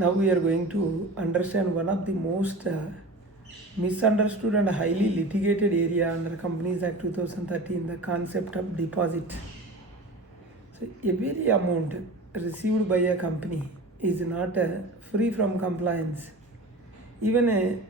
Now we are going to understand one of the most misunderstood and highly litigated area under Companies Act 2013, the concept of deposit. So every amount received by a company is not free from compliance. Even a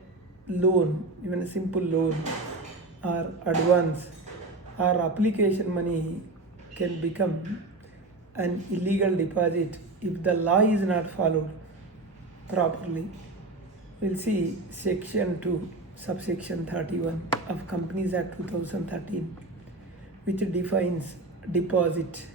loan, even a simple loan or advance or application money can become an illegal deposit if the law is not followed properly. We'll see section 2 subsection 31 of Companies Act 2013, which defines deposit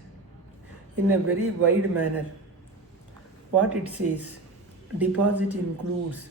in a very wide manner. What it says, deposit includes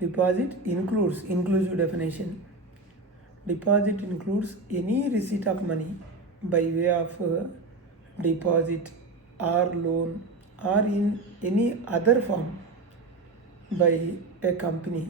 inclusive definition. Deposit includes any receipt of money by way of deposit or loan or in any other form by a company,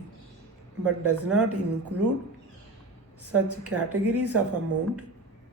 but does not include such categories of amount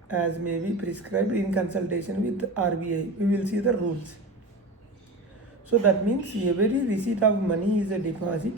as may be prescribed in consultation with RBI. We will see the rules. So that means every receipt of money is a deposit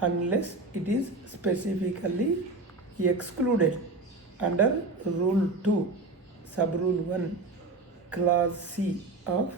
unless it is specifically excluded under Rule 2, Sub-Rule 1, Clause C of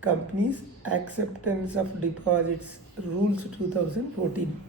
Companies Acceptance of Deposits Rules 2014.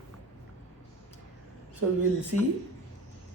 So we will see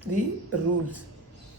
the rules.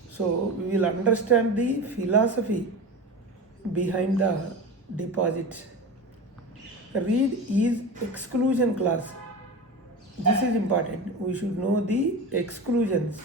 So we will understand the philosophy behind the deposit. Read is exclusion clause. This is important. We should know the exclusions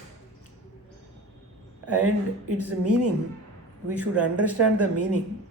and its meaning. We should understand the meaning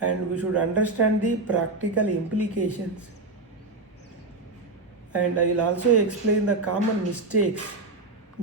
and we should understand the practical implications. And I will also explain the common mistakes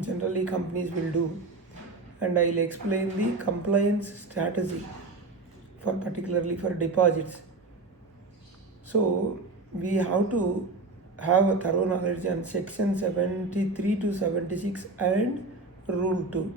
generally companies will do, and I will explain the compliance strategy for particularly for deposits. So we have to have a thorough knowledge on section 73 to 76 and Rule 2.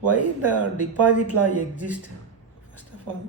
Why the deposit law exists? First of all,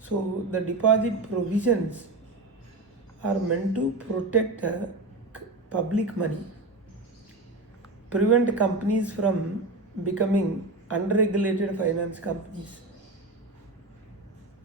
so the deposit provisions are meant to protect public money, prevent companies from becoming unregulated finance companies,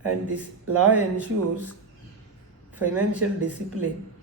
and this law ensures financial discipline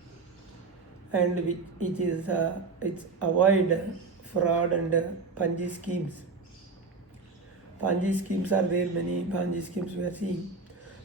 and it's avoid fraud and Ponzi schemes. Ponzi schemes are there, many Ponzi schemes we are seeing.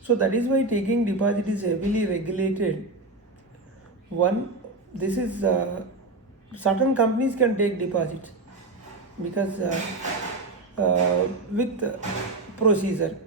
So that is why taking deposit is heavily regulated. This is certain companies can take deposit because with procedure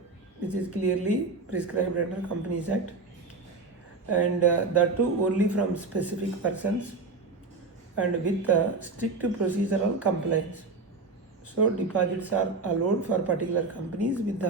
which is clearly prescribed under Companies Act, and that too only from specific persons and with strict procedural compliance. So deposits are allowed for particular companies with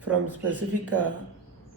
from specific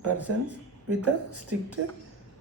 persons with a strict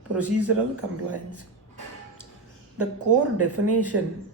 procedural compliance. The core definition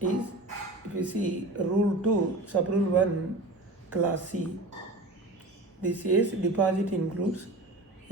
is, if you see Rule 2, Sub-Rule 1, Clause C, this says deposit includes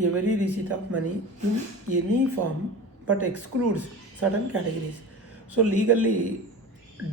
every receipt of money in any form but excludes certain categories. So legally,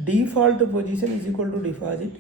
default position is equal to deposit.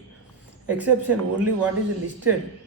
Exception, only what is listed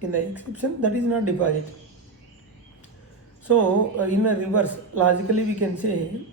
in the exception, that is not deposit. So in a reverse, logically we can say,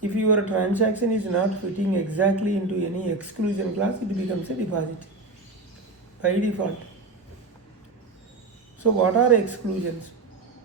if your transaction is not fitting exactly into any exclusion clause, it becomes a deposit by default. So what are exclusions?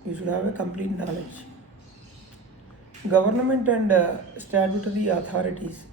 You should have a complete knowledge. Government and statutory authorities,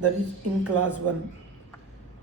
that is in Clause 1,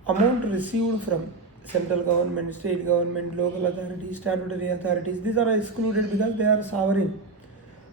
amount received from central government, state government, local authorities, statutory authorities, these are excluded because they are sovereign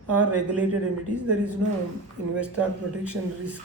or regulated entities. There is no investor protection risk.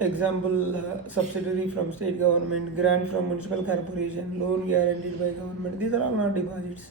Example, subsidiary from state government, grant from municipal corporation, loan guaranteed by government, these are all not deposits.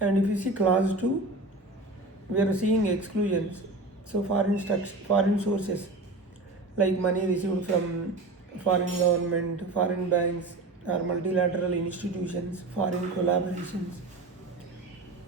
And if you see Clause 2, we are seeing exclusions. So foreign sources like money received from foreign government, foreign banks, or multilateral institutions, foreign collaborations,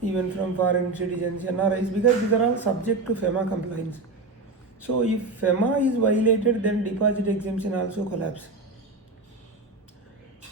even from foreign citizens, NRIs, because these are all subject to FEMA compliance. So if FEMA is violated, then deposit exemption also collapse.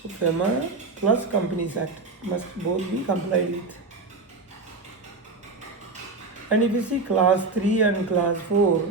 So FEMA plus Companies Act must both be complied with. And if you see class 3 and class 4,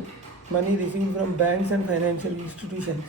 money received from banks and financial institutions.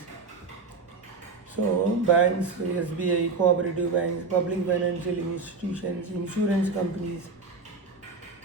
So banks, SBI, cooperative banks, public financial institutions, insurance companies,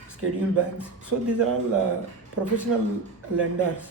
scheduled banks. So these are all professional lenders.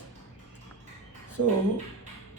So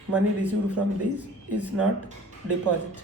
money received from these is not deposit.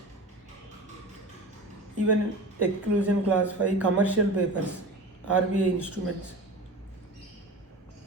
Even exclusion class 5, commercial papers, RBI instruments,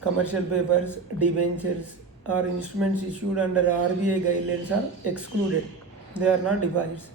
commercial papers, debentures or instruments issued under RBI guidelines are excluded. They are not deposits.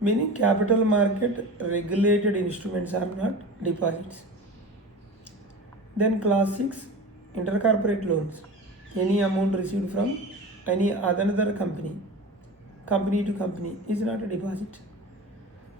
Meaning capital market regulated instruments are not deposits. Then class 6, intercorporate loans. Any amount received from any another company, company to company, is not a deposit.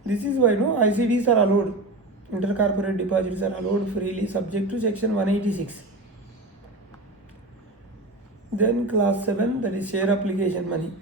This is why ICDs are allowed. Intercorporate deposits are allowed freely subject to section 186. Then class 7, that is share application money.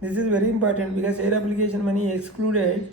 This is very important because share application money is excluded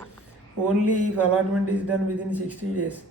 only if allotment is done within 60 days.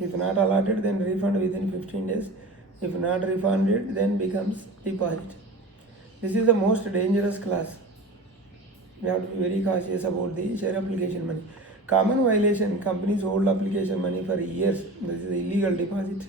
If not allotted, then refund within 15 days. If not refunded, then becomes deposit. This is the most dangerous class. We have to be very cautious about the share application money. Common violation: companies hold application money for years. This is illegal deposit.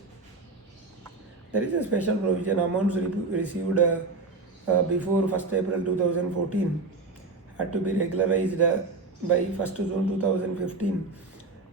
There is a special provision: amounts received before 1st April 2014 had to be regularized by 1st June 2015,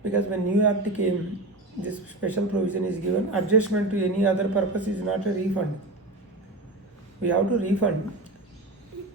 because when new act came, this special provision is given. Adjustment to any other purpose is not a refund. We have to refund.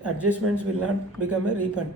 Adjustments will not become a refund.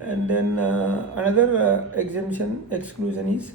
And then another exclusion is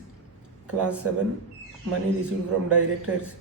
class 7, money received from directors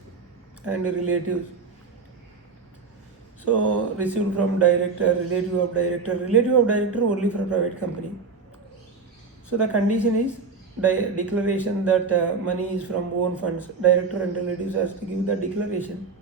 and relatives. So received from director, relative of director only for a private company. So the condition is declaration that money is from own funds. Director and relatives has to give the declaration,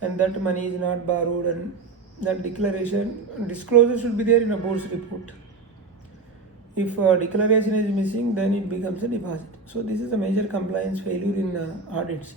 and that money is not borrowed, and that disclosure should be there in a board's report. If declaration is missing, then it becomes a deposit. So this is a major compliance failure in audits.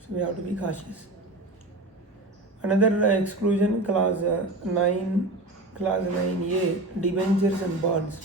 So we have to be cautious. Another exclusion, class 9A, debentures and bonds.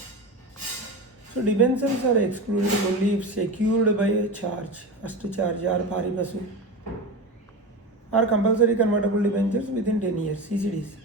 So debentures are excluded only if secured by a charge, first charge or pari passu, or compulsory convertible debentures within 10 years, CCDs.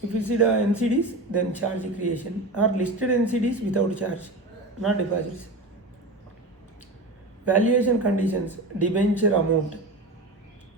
If you see the NCDs, then charge creation, or listed NCDs without charge, not deposits. Valuation conditions: debenture amount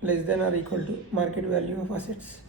less than or equal to market value of assets.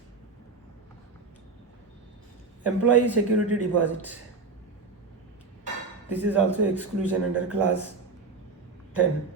Employee security deposits. This is also exclusion under class 10.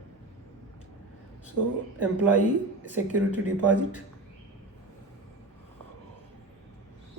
So employee security deposit,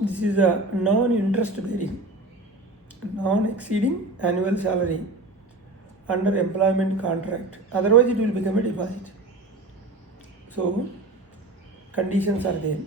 this is a non-interest bearing, non-exceeding annual salary under employment contract. Otherwise it will become a deposit. So conditions are there.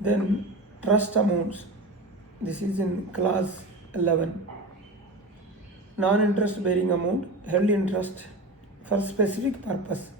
Then trust amounts. This is in class 11. Non-interest bearing amount held in trust for specific purpose.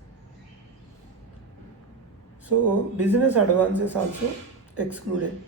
So business advances also excluded.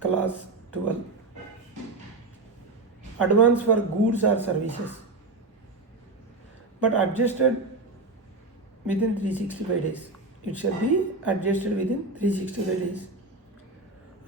Class 12. Advance for goods or services, but adjusted within 365 days. It should be adjusted within 365 days.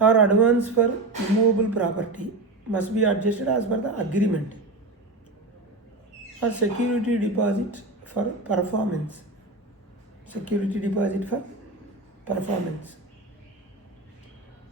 Or advance for immovable property must be adjusted as per the agreement. Or security deposit for performance. Security deposit for performance.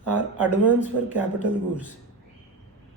Or advance for capital goods,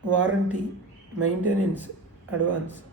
warranty, maintenance advance,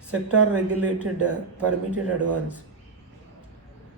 sector regulated permitted advance,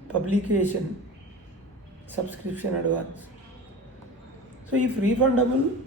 publication subscription advance. So if refundable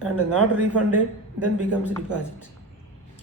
and not refunded, then becomes deposit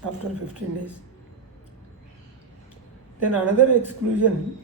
after 15 days. Then another exclusion,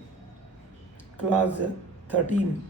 clause 13,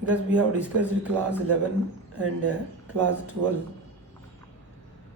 because we have discussed clause 11 and clause 12.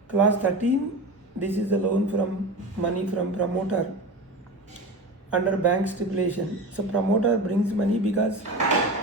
Clause 13, this is the loan from money from promoter under bank stipulation. So promoter brings money because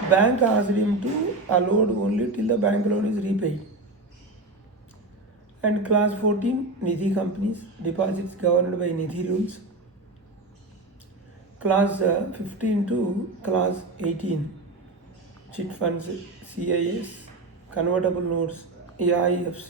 bank asked him to allowed only till the bank loan is repaid. And clause 14, Nidhi companies, deposits governed by Nidhi rules. Clause 15 to clause 18, chit funds, CIS, convertible notes, AIFs.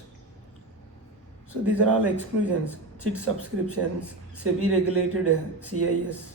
So these are all exclusions. Chit subscriptions, SEBI regulated CIS,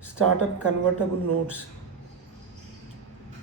startup convertible notes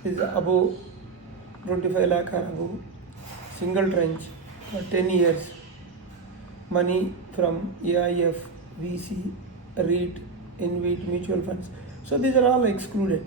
is above 25 lakh or above, single tranche for 10 years, money from AIF, VC, REIT, InvIT, mutual funds. So these are all excluded.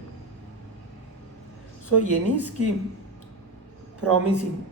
So any scheme promising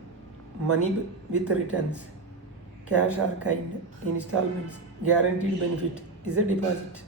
money with returns, cash or kind, installments, guaranteed benefit is a deposit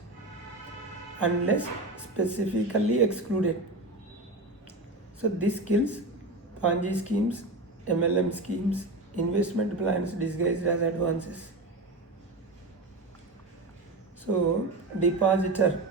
unless specifically excluded. So this kills Ponzi schemes, MLM schemes, investment plans disguised as advances. So depositor,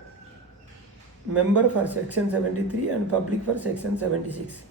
member for section 73 and public for section 76.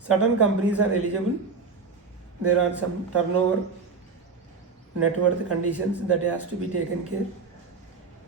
Certain companies are eligible. There are some turnover, net worth conditions that has to be taken care,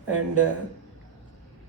and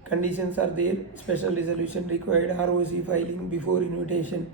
conditions are there. Special resolution required, ROC filing before invitation.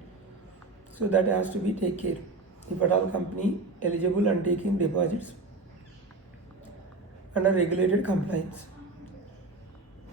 So that has to be taken care. If at all company eligible and taking deposits under regulated compliance.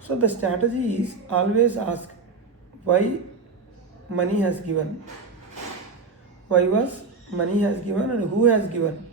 So the strategy is always ask why money has given, why was money has given and who has given,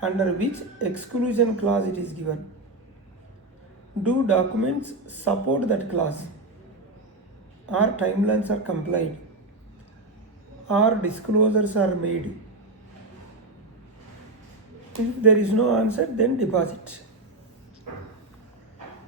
under which exclusion clause it is given. Do documents support that clause? Or timelines are complied? Or disclosures are made? If there is no answer, then deposit.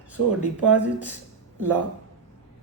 So deposits law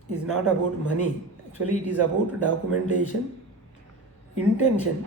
is not about money. Actually, it is about documentation, intention,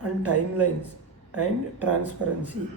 and timelines and transparency.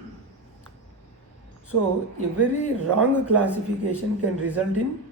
So every wrong classification can result in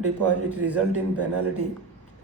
deposit, result in penalty,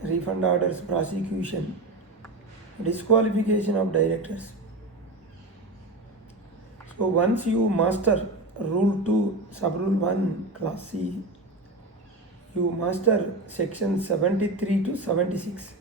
refund orders, prosecution, disqualification of directors. So once you master rule 2, sub-rule 1, class C, you master section 73 to 76.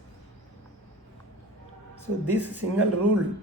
So this single rule,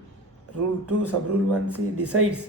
rule 2, sub-rule 1C, decides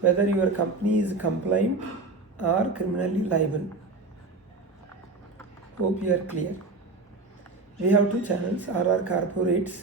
whether your company is compliant or criminally liable. Hope you are clear. We have 2 channels, RR Corporates,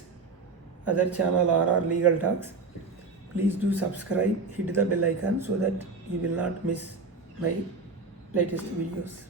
other channel RR Legal Talks. Please do subscribe, hit the bell icon so that you will not miss my latest videos.